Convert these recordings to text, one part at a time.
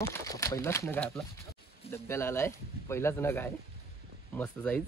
पहिलाच नग आहे आपला डब्याला आलाय, पहिलाच नग आहे, मस्त साईज.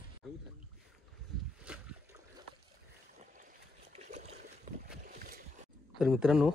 तर मित्रांनो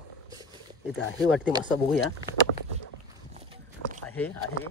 इथे आहे वाटते मासा, बघूया. आहे आहे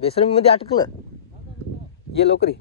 बेसरमीमध्ये अटकलं, ये लवकर ये.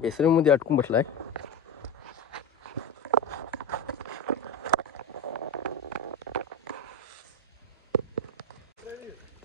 बेसरमीमध्ये अटकून बसलाय.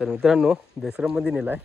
तर मित्रांनो बेसरममध्ये नेलाय,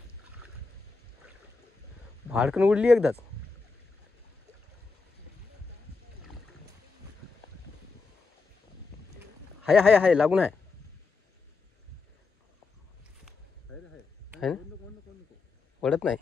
भाडकन उडली एकदाच. हाय हाय हाय लागून आहे ना, पडत नाही.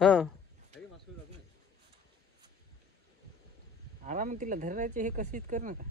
हां आराम तिला धरायचे, हे कशीच कर नका.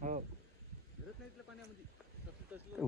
हो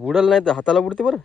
बुडल नाही तर हाताला बुडते बरं.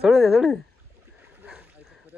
सोडून दे सोडून दे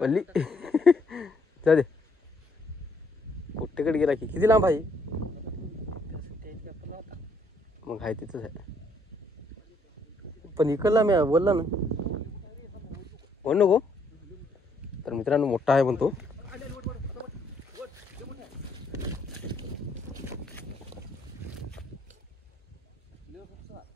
पल्ली. जाऊ दे. कुठेकडे गेला की, किती लांब आहे मग? आहे तिथंच आहे, पण इकडला मी बोलला ना बोल नको. तर मित्रांनो मोठा आहे म्हणतो.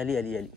आली आली आली.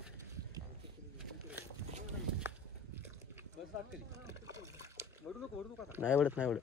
नाही वडत नाही वडत.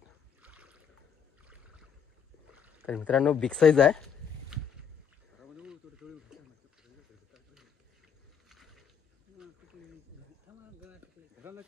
तर मित्रांनो बिग साईज आहे.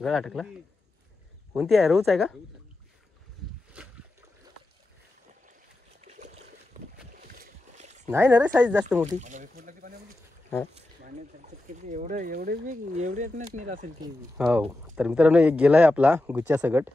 गळा अटकला. कोणती आहे, रोच आहे का? नाही ना रे साईज जास्त मोठी. हां एवढेच नेला असेल ती. हो. तर मित्रांनो एक गेलाय आपला गुच्च्या सगट.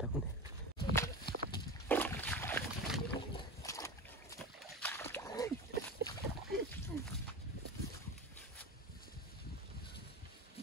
टाकून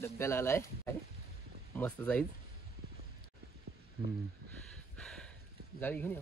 डब्याला आलाय, मस्त साईज. जाळी घेऊन या.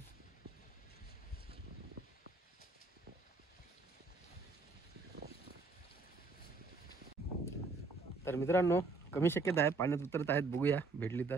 तर मित्रांनो कमी शक्यता आहे, पाण्यात उतरत आहेत, बघूया भेटली तर.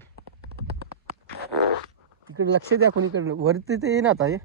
तिकडे लक्ष द्या कोणीकडे, वरती ते येईन आता हे.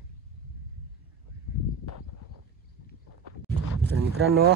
तर मित्रांनो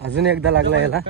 अजून एकदा लागला याला.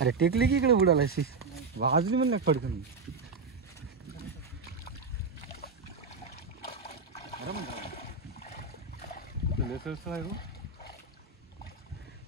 अरे टेकली की इकडे बुडाला अशी वाजली म्हणलं पडकन.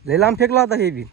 लय लांब फेकला होता हे बी.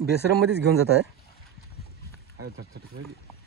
बेसरम मध्येच घेऊन जात आहे.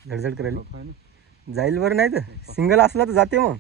झडझड करायला जाईल बरं, नाही तर सिंगल असला तर जाते. मग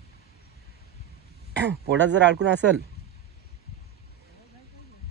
पोटात जर अडकून असेल.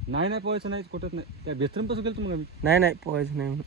नाही नाही पोहायचं नाही, कुठंच नाही. त्या बेसरम पासून गेलो मग आम्ही. नाही नाही पोहायचं नाही म्हणून.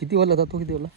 किती वरला जातो, किती वरला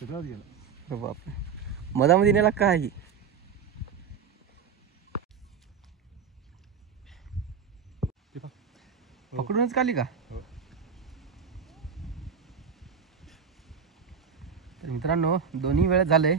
सगळाच गेला. बापरे, मधामध्ये नेला काय? पकडूनच काली का? तर मित्रांनो दोन्ही वेळा झालंय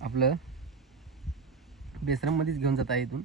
आपलं बेसरम मध्येच घेऊन जात आहे. इथून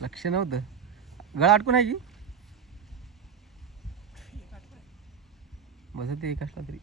लक्ष नव्हतं. गळा अडकून आहे की बस ते कसला तरी.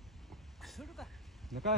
नका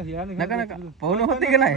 नका पाहुणं होते की नाही.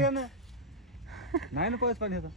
नाही ना पोहायच पाणी आता.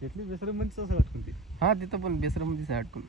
घेतली बेसरम मध्ये असं अटकून ती. हा तिथं पण बेसरम मध्येच अडकून.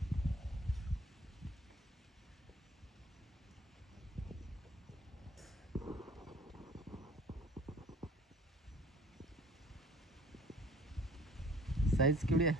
साईज केवढी आहे?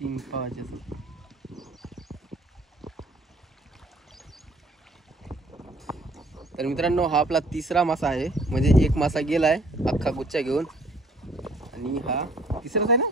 3 पावाची असं. तर मित्रांनो हा आपला तिसरा मासा आहे, म्हणजे एक मासा गेलाय अख्खा गुच्छा घेऊन आणि हा तिसराच आहे ना.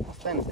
मस्त आहे ना.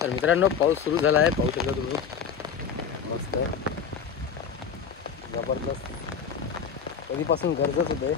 तर मित्रांनो पाऊस सुरू झाला आहे, पाहू शकता तुम्ही. मस्त जबरदस्त, कधीपासून गरजच होते.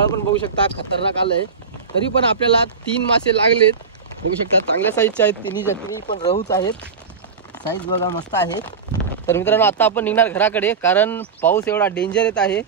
पण बघू शकता खतरनाक आलंय, तरी पण आपल्याला 3 मासे लागलेत. बघू शकता चांगल्या साईजचे आहेत, तिन्ही पण रहूच आहेत. साईज बघा मस्त आहे. तर मित्रांनो आता आपण निघणार घराकडे, कारण पाऊस एवढा डेंजर येत आहे.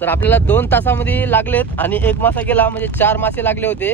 तर आपल्याला 2 तासामध्ये लागलेत आणि एक मासा गेला, म्हणजे 4 मासे लागले होते.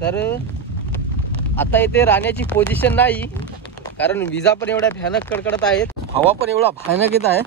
तर आता इथे राहण्याची पोझिशन नाही, कारण विजा पण एवढ्या भयानक कडकडत आहेत, हवा पण एवढा भयानक येत आहे.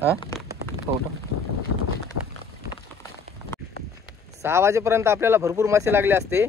हा 6 वाजेपर्यंत आपल्याला भरपूर मासे लागले असते.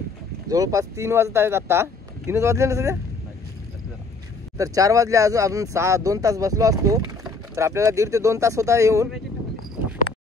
जवळपास 3 वाजत आहेत आता. 3च वाजले ना सध्या. तर 4 वाजले, अजून 2 तास बसलो असतो तर आपल्याला 1.5 ते 2 तास होता येऊन.